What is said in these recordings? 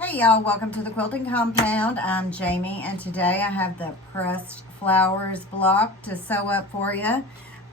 Hey y'all, welcome to the Quilting Compound. I'm Jamie and today I have the pressed flowers block to sew up for you.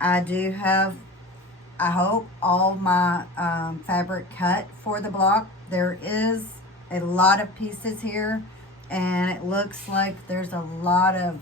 I do have, I hope, all my fabric cut for the block. There is a lot of pieces here and it looks like there's a lot of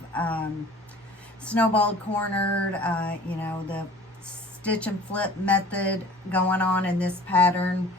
snowballed cornered, the stitch and flip method going on in this pattern.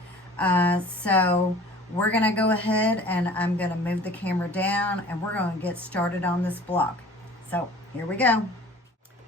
So we're going to go ahead and I'm going to move the camera down and we're going to get started on this block. So here we go.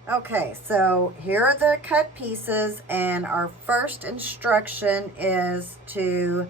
Okay, so here are the cut pieces, and our first instruction is to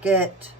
get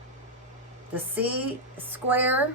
the C square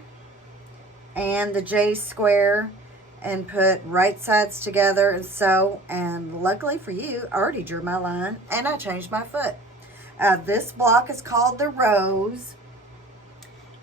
and the J square and put right sides together and sew. And luckily for you, I already drew my line and I changed my foot. This block is called the rose,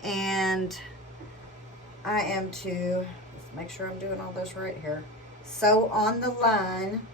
and I am to, let's make sure I'm doing all this right here, sew on the line.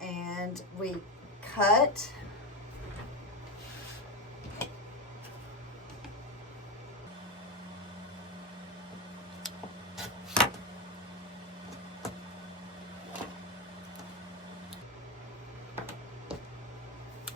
And we cut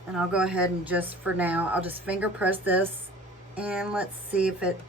and I'll go ahead and just for now I'll just finger press this, and let's see if it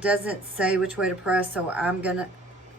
doesn't say which way to press, so I'm gonna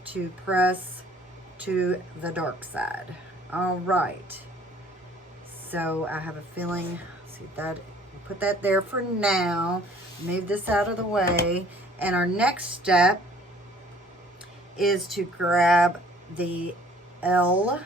to press to the dark side. All right, so I have a feeling, see that, put that there for now, move this out of the way, and our next step is to grab the L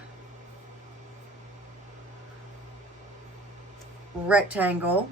rectangle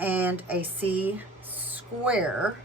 and a C square,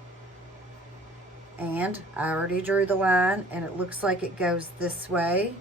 and I already drew the line and it looks like it goes this way,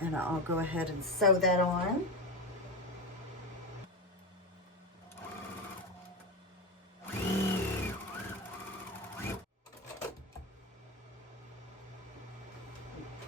and I'll go ahead and sew that on.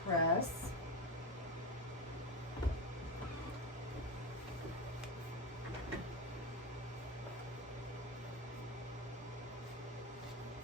Press.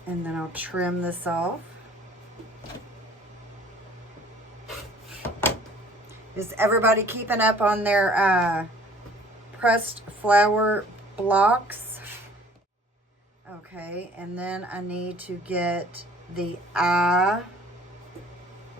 And then I'll trim this off. Is everybody keeping up on their pressed flower blocks? Okay, and then I need to get the I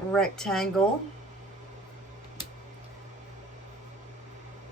rectangle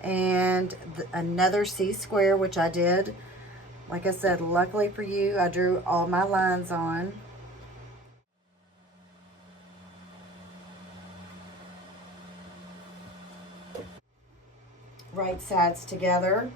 and another C square, which I did. Like I said, luckily for you, I drew all my lines on. Right sides together.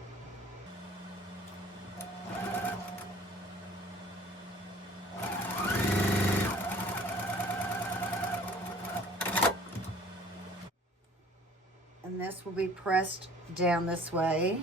And this will be pressed down this way.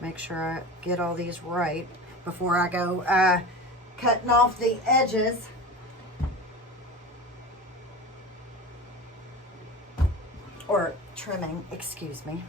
Make sure I get all these right before I go cutting off the edges. Or trimming, excuse me.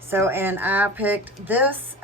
So, and I picked this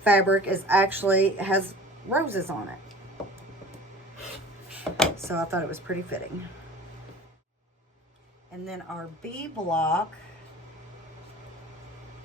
fabric has roses on it. So I thought it was pretty fitting. And then our B block,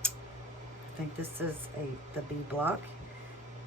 I think this is the B block.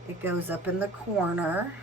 It goes up in the corner.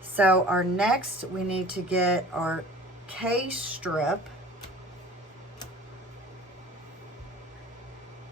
So our next, we need to get our K strip.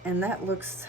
And that looks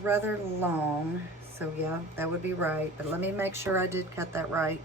rather long. So yeah, that would be right. But let me make sure I did cut that right.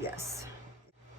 Yes.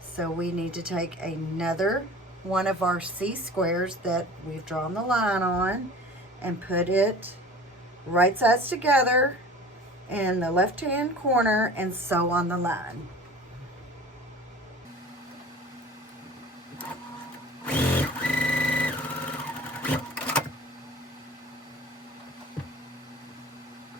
So we need to take another one of our C squares that we've drawn the line on and put it right sides together in the left hand corner and sew on the line.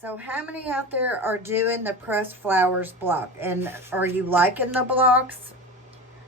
So how many out there are doing the pressed flowers block? And are you liking the blocks?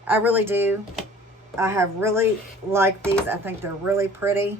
I really do. I have really liked these. I think they're really pretty.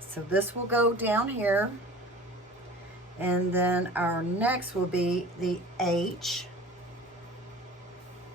So this will go down here. And then our next will be the H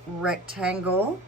rectangle.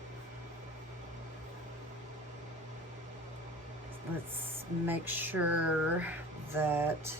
Let's make sure that,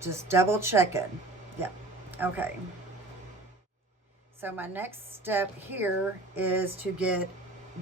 just double check it. Yep, okay. So my next step here is to get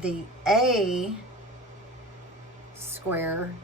the A square,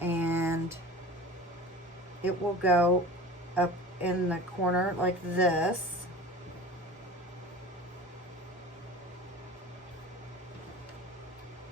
and it will go up in the corner like this.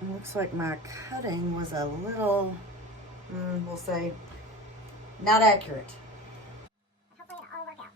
It looks like my cutting was a little, we'll say, not accurate. Hopefully it'll all work out.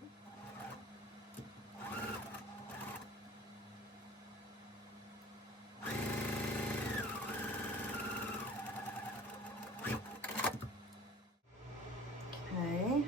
Okay.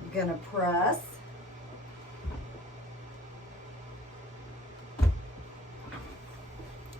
I'm gonna press.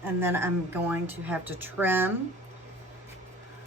And then I'm going to have to trim.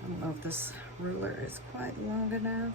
I don't know if this ruler is quite long enough.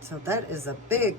So that is a big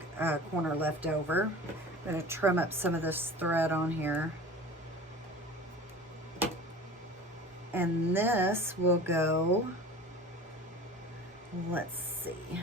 corner left over. I'm going to trim up some of this thread on here. And this will go, let's see.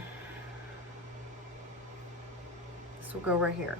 Will go right here.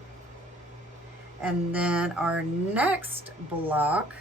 And then our next block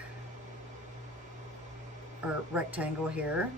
or rectangle here,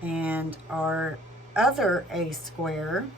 and our other A square,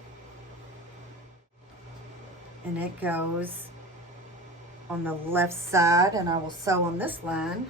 and it goes on the left side, and I will sew on this line.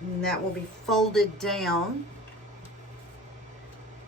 And that will be folded down.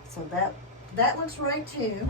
So that looks right too.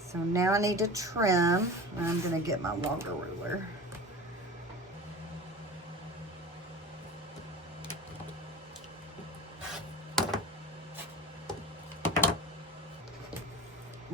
So now I need to trim. I'm going to get my longer ruler.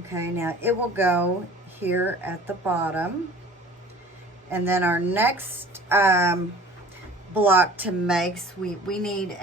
Okay, now it will go here at the bottom. And then our next block to make, we need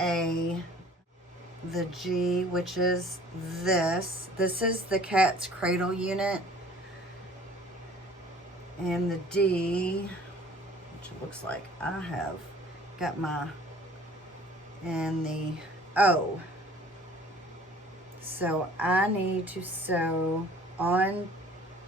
the G, which is this. This is the cat's cradle unit. And the D, which it looks like I have got my, and the O. So I need to sew on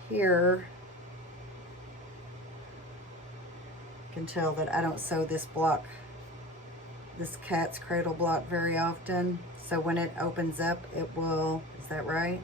here. You can tell that I don't sew this block, this cat's cradle block, very often. So when it opens up, it will, is that right?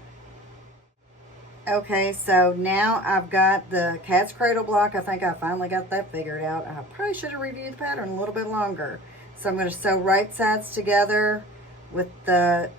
Okay, so now I've got the cat's cradle block. I think I finally got that figured out. I probably should have reviewed the pattern a little bit longer. So I'm going to sew right sides together with the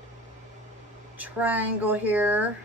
triangle here.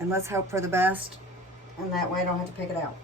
And let's hope for the best. And that way I don't have to pick it out.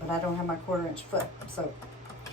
But I don't have my 1/4 inch foot. So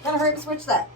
gotta hurry to switch that.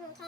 Okay.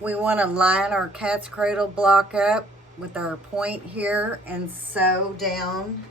We want to line our cat's cradle block up with our point here and sew down.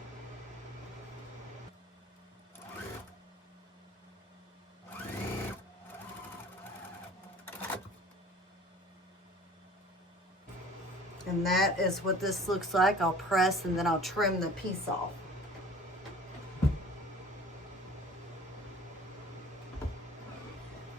And that is what this looks like. I'll press and then I'll trim the piece off.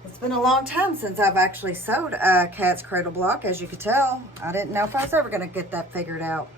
It's been a long time since I've actually sewed a cat's cradle block, as you could tell. I didn't know if I was ever going to get that figured out.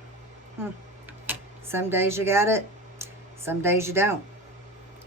Some days you got it, some days you don't.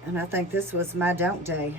And I think this was my don't day.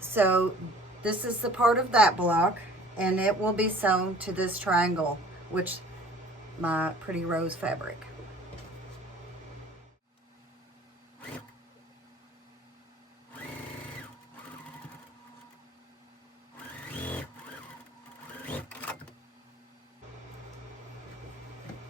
So this is the part of that block, and it will be sewn to this triangle, which my pretty rose fabric.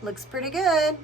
Looks pretty good.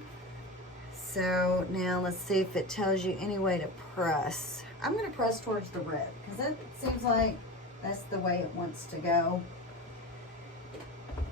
So now let's see if it tells you any way to press. I'm going to press towards the red because it seems like that's the way it wants to go.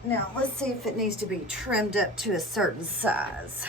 Now let's see if it needs to be trimmed up to a certain size.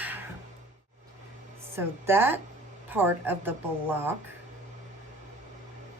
So that part of the block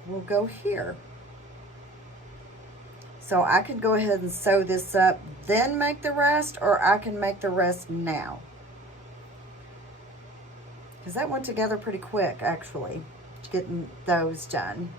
will go here. So I could go ahead and sew this up, then make the rest, or I can make the rest now. Because that went together pretty quick, actually, getting those done.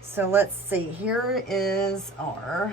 So let's see, here is our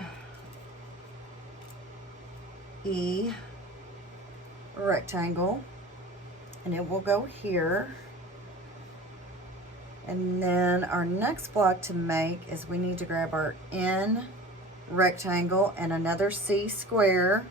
E rectangle, and it will go here. And then our next block to make is we need to grab our N rectangle and another C square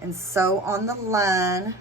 and sew on the line.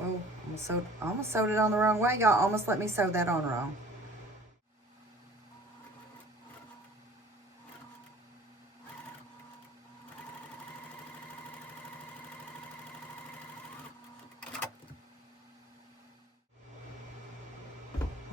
Oh, I almost sewed it on the wrong way. Y'all almost let me sew that on wrong.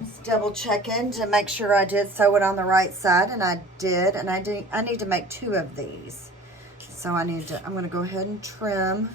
Just double checking to make sure I did sew it on the right side, and I did. And I need to make 2 of these. So I'm going to go ahead and trim.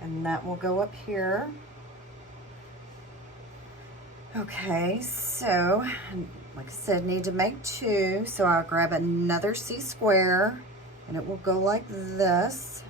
And that will go up here. Okay, so like I said, need to make 2. So I'll grab another C square, and it will go like this.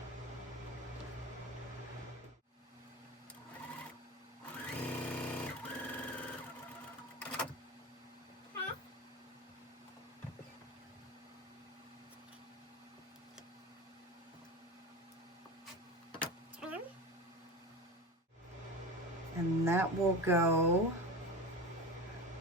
And that will go,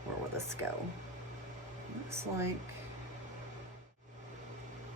where will this go? Looks like,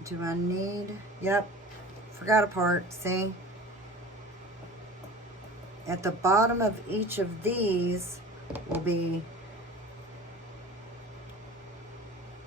do I need, yep, forgot a part, see? At the bottom of each of these will be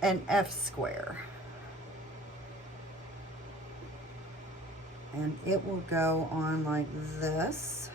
an F square. And it will go on like this.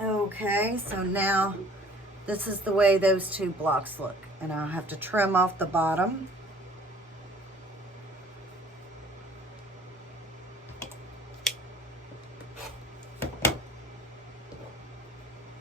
Okay, so now this is the way those 2 blocks look, and I'll have to trim off the bottom.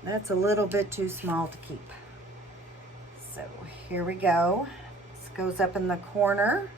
That's a little bit too small to keep. So here we go. This goes up in the corner.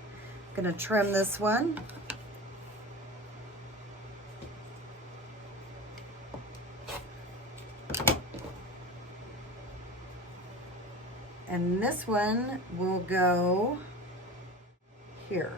I'm going to trim this one. And this one will go here.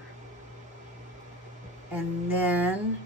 And then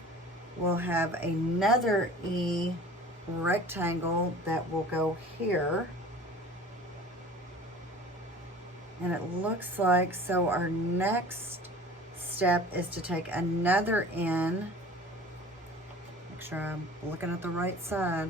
we'll have another E rectangle that will go here. And it looks like, so our next step is to take another N, make sure I'm looking at the right side,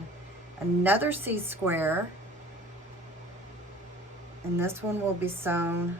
another C square, and this one will be sewn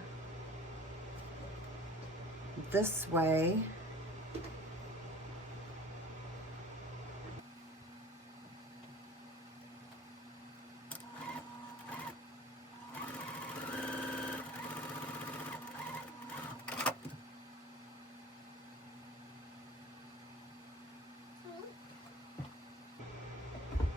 this way.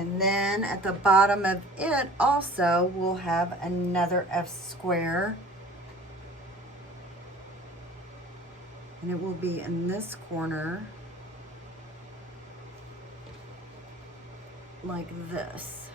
And then at the bottom of it also we'll have another F square. And it will be in this corner like this.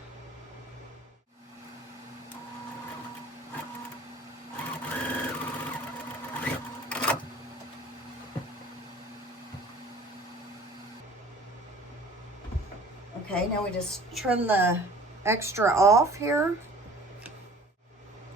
Okay, now we just trim the extra off here.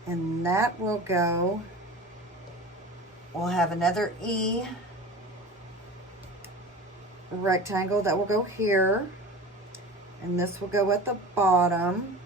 And that will go, we'll have another E rectangle that will go here. And this will go at the bottom.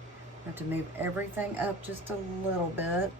I have to move everything up just a little bit.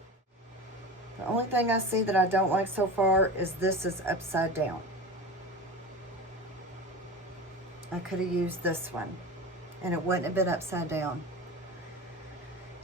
The only thing I see that I don't like so far is this is upside down. I could have used this one and it wouldn't have been upside down.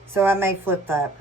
So I may flip that.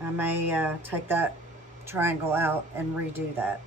I may take that triangle out and redo that.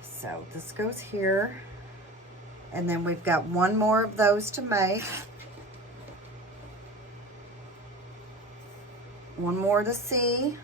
So this goes here. And then we've got one more of those to make. One more of the C.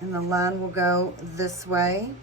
And the line will go this way.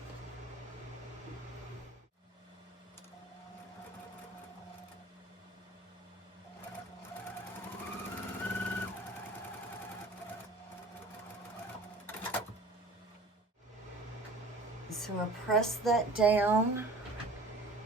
So I press that down,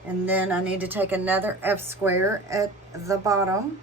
and then I need to take another F square at the bottom,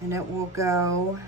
and it will go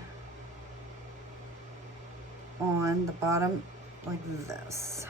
on the bottom like this.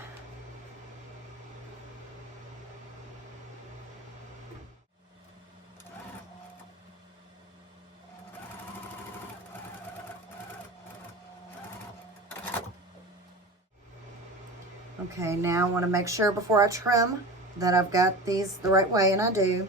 Okay, now I want to make sure before I trim that I've got these the right way, and I do.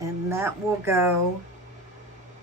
And that will go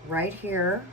right here.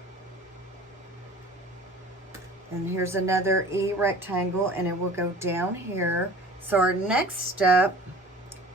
And here's another E rectangle, and it will go down here. So our next step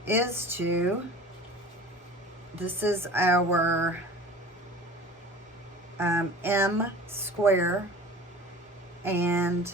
is this is our M square, and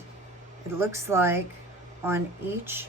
it looks like on each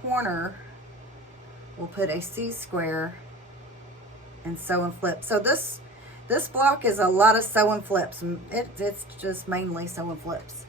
corner we'll put a C square and sew and flip. So this block is a lot of sew and flips. It's just mainly sew and flips.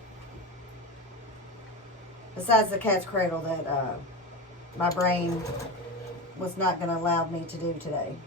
Besides the cat's cradle that my brain was not going to allow me to do today.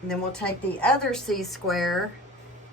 And then we'll take the other C square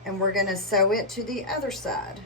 and we're going to sew it to the other side.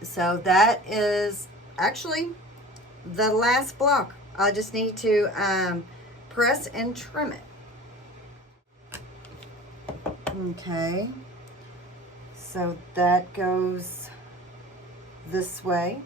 So that is actually the last block. I just need to press and trim it. Okay. So that goes this way.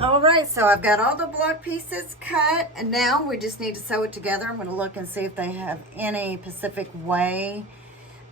All right, so I've got all the block pieces cut, and now we just need to sew it together. I'm going to look and see if they have any specific way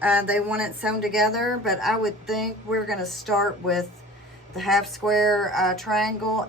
they want it sewn together, but I would think we're going to start with the half square triangle,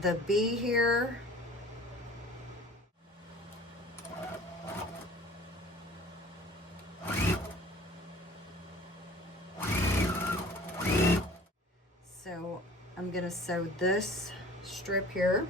the B here. So I'm going to sew this strip here.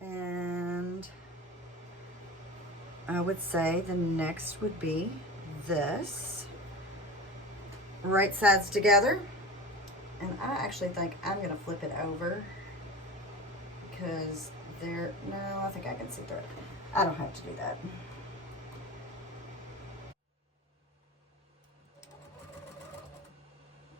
And I would say the next would be this. Right sides together. And I actually think I'm going to flip it over because no, I think I can see through it. I don't have to do that.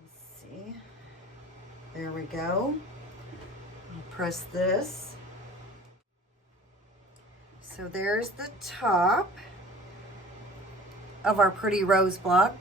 Let's see. go. I'll press this. So there's the top of our pretty rose block.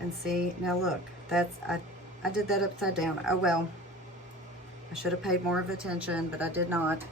And see, now look, that's, I did that upside down. Oh well, I should have paid more of attention, but I did not.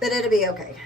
But it'll be okay.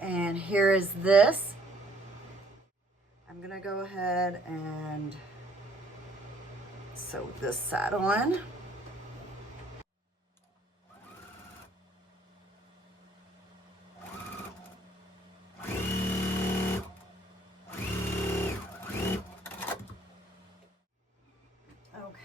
And here is this. I'm gonna go ahead and sew this side on.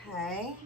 Okay,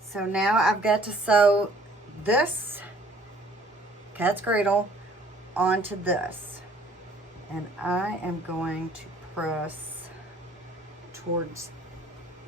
so now I've got to sew this cat's cradle onto this, and I am going to press towards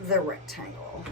the rectangle.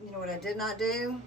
You know what I did not do?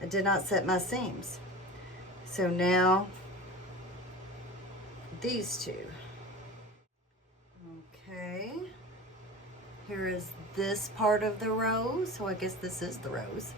I did not set my seams. So now these two. Okay. Here is this part of the rose. So I guess this is the rose.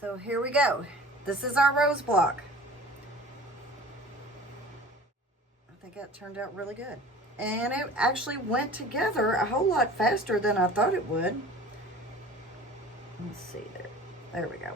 So here we go. This is our rose block. I think that turned out really good. And it actually went together a whole lot faster than I thought it would. Let's see there. There we go.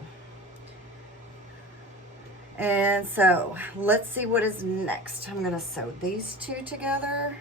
And so let's see what is next. I'm going to sew these two together.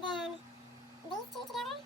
Then these two together.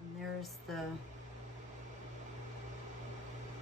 And there's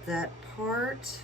that part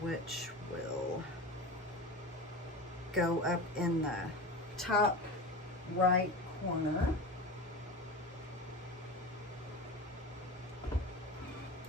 which will go up in the top right corner.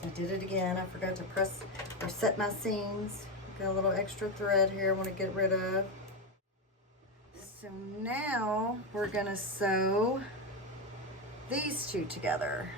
I did it again. I forgot to press or set my seams. Got a little extra thread here I want to get rid of. So now we're going to sew these two together.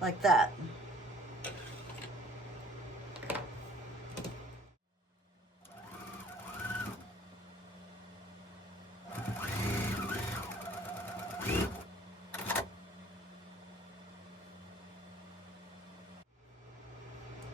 Like that.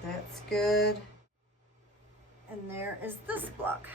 That's good. And there is this block.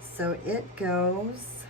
So it goes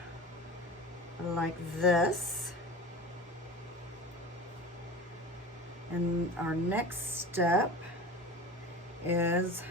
like this. And our next step is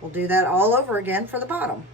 we'll do that all over again for the bottom.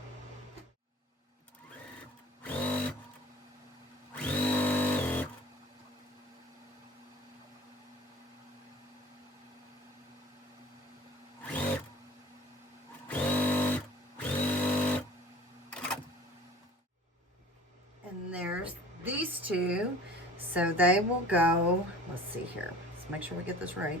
And there's these two, so they will go, let's see here, let's make sure we get this right.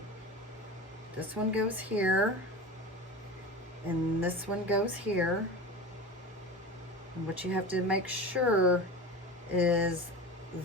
This one goes here, and this one goes here. And what you have to make sure is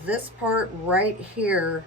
this part right here,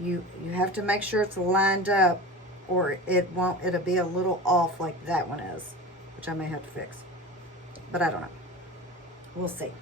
you have to make sure it's lined up, or it'll be a little off like that one is, which I may have to fix, but I don't know. We'll see.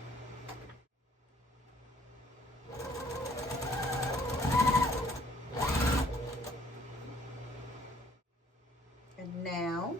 And now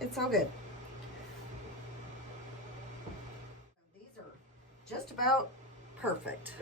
it's all good. These are just about perfect.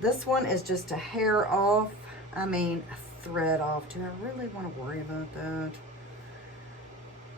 This one is just a hair off. I mean, a thread off. Do I really want to worry about that?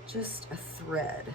Just a thread.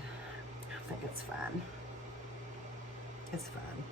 I think it's fine. It's fun.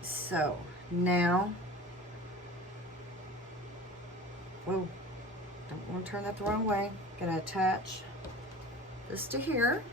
So now, whoa, don't want to turn that the wrong way. Gonna attach this to here.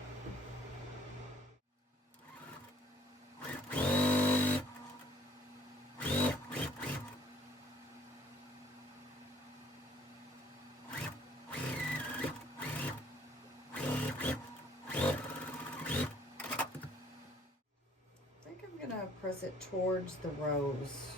Press it towards the rose,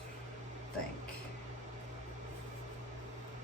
I think.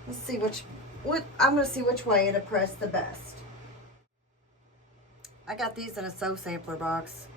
Let's see I'm going to see which way to press the best. I got these in a sew sampler box,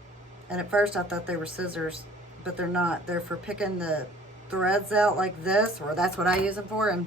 and at first I thought they were scissors, but they're not. They're for picking the threads out like this, or that's what I use them for, and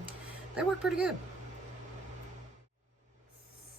they work pretty good.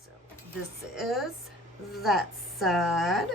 So this is that side.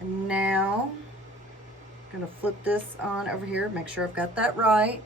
And now I'm going to flip this on over here, make sure I've got that right,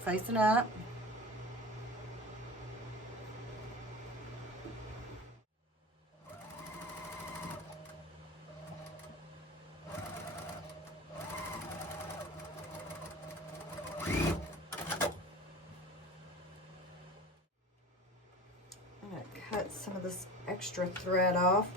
facing up. I'm going to cut some of this extra thread off.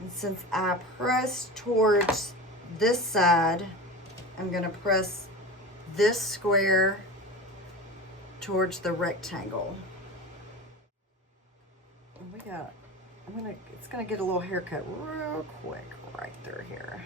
And since I pressed towards this side, I'm going to press this square towards the rectangle. And it's going to get a little haircut real quick right through here.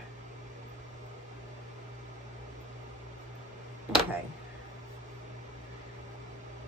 Okay.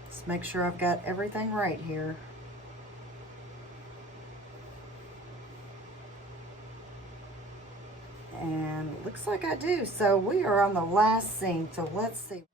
Let's make sure I've got everything right here. And looks like I do. So we are on the last seam. So let's see.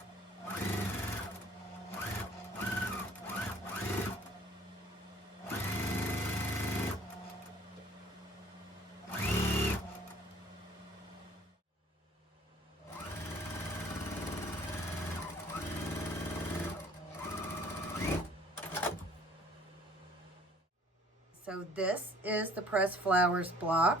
So this is the pressed flowers block.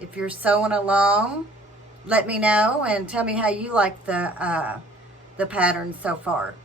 If you're sewing along, let me know and tell me how you like the pattern so far.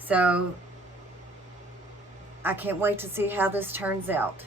So I can't wait to see how this turns out.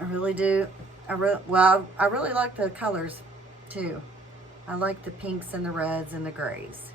I really do. I really like the colors too. I like the pinks and the reds and the grays.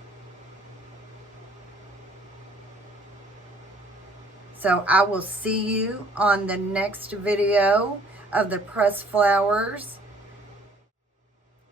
So I will see you on the next video of the pressed flowers.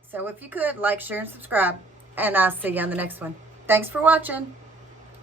So if you could, like, share, and subscribe. And I'll see you on the next one. Thanks for watching.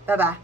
Bye-bye.